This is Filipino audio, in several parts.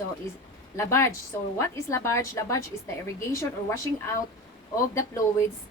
So, is lavage. So, what is lavage? Lavage is the irrigation or washing out of the fluids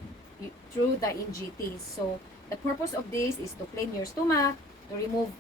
through the NGT. So, the purpose of this is to clean your stomach, to remove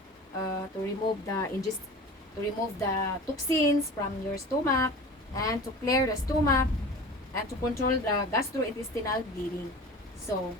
the toxins from your stomach, and to clear the stomach, and to control the gastrointestinal bleeding. So,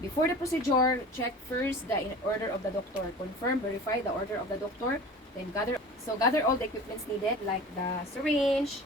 before the procedure, check first the order of the doctor. Confirm, verify the order of the doctor. Then gather all the equipments needed, like the syringe,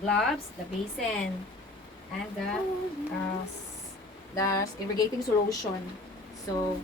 gloves, the basin, and the irrigating solution. So,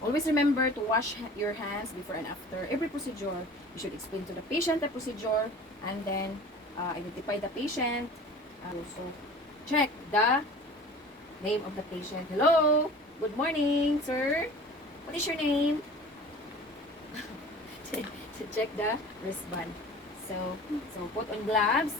always remember to wash your hands before and after every procedure. You should explain to the patient the procedure, and then identify the patient. So, check the name of the patient. Hello, good morning, sir. What is your name? To check the wristband. So put on gloves.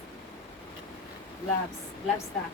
Gloves ta.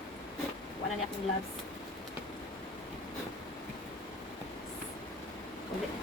Wala niya akong gloves.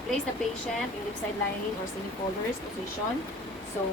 Place the patient in left side lying or semi-colors position. So,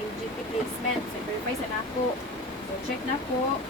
NGT placement. So, verify sa nako. So, check na po.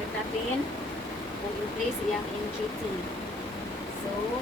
Check natin kung in place iyang NGT. So,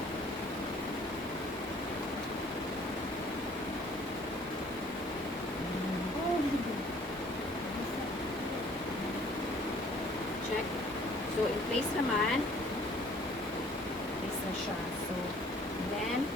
check. So, in place naman. Place na siya. So, then,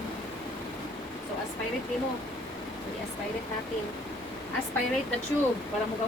aspirate din mo. So, i-aspirate natin. Aspirate the tube para mo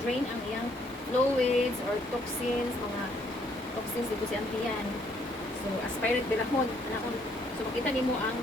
drain ang iyang fluids or toxins, mga toxins dito sa tiyan. So, aspirate bilahon. So, makita nimo ang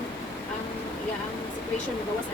iyang secretion, mugawas.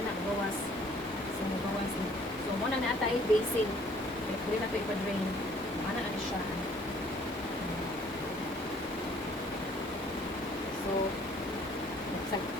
So, mugawas. So, muna na tayo basin. Pwede na ito ipa-drain. Mana na siya. So,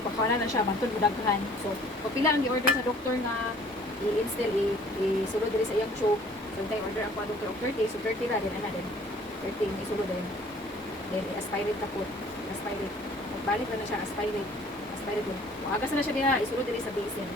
pagkawalan na siya, bantod mo daghan. So, pagpila ang i-order sa doktor na i-instill, isulod din sa iyang choke. So, tayo order ang doktor of 30. So, 30 na din, 30, isulod din. Then, i-aspirate na po. Aspirate. Magbalik na siya, aspirate. Aspirate din. Kung agas na siya din, isulod din sa basin.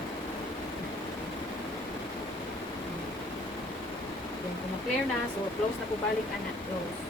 Then, kung ma-clear na, so, close na po balik, close.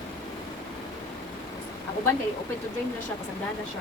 Ang uban kay open to drain na siya, pasagdan na siya,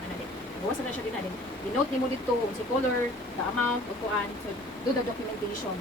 bawasan na siya din. I-note ni mo dito, si color, the amount, o kuan. So, do the documentation.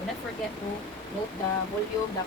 Do not forget to note the volume, the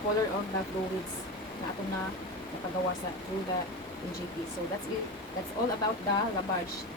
color of the fluids na ato na napagawa through the NGT. So, that's it. That's all about the lavage.